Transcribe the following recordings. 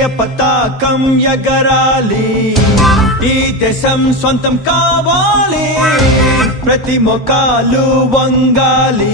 జయ పతాకం ఎగరాలి, ఈ దేశం సొంతం కావాలి, ప్రతి మోకాలు వంగాలి,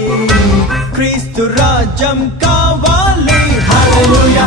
క్రీస్తు రాజ్యం కావాలి. హల్లెలూయా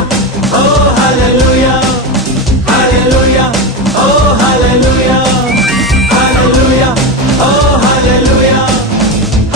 ఓ హల్లెలూయా, హల్లెలూయా ఓ హల్లెలూయా, హల్లెలూయా ఓ హల్లెలూయా,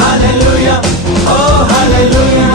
హల్లెలూయా ఓ హల్లెలూయా.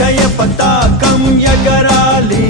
జయ పతాకం ఎగరాలి,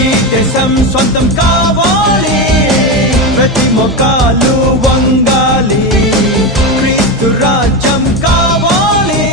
ఈ దేశం సొంతం కావాలి, ప్రతి మోకాలు వంగాలి, క్రీస్తు రాజ్యం కావాలి.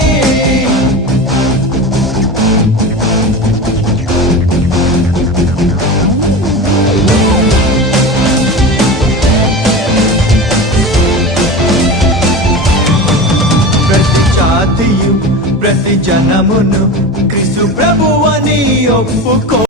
ప్రతి జాతియు ప్రతి జనమును క్రీస్తు ప్రభువని ఒప్పుకో.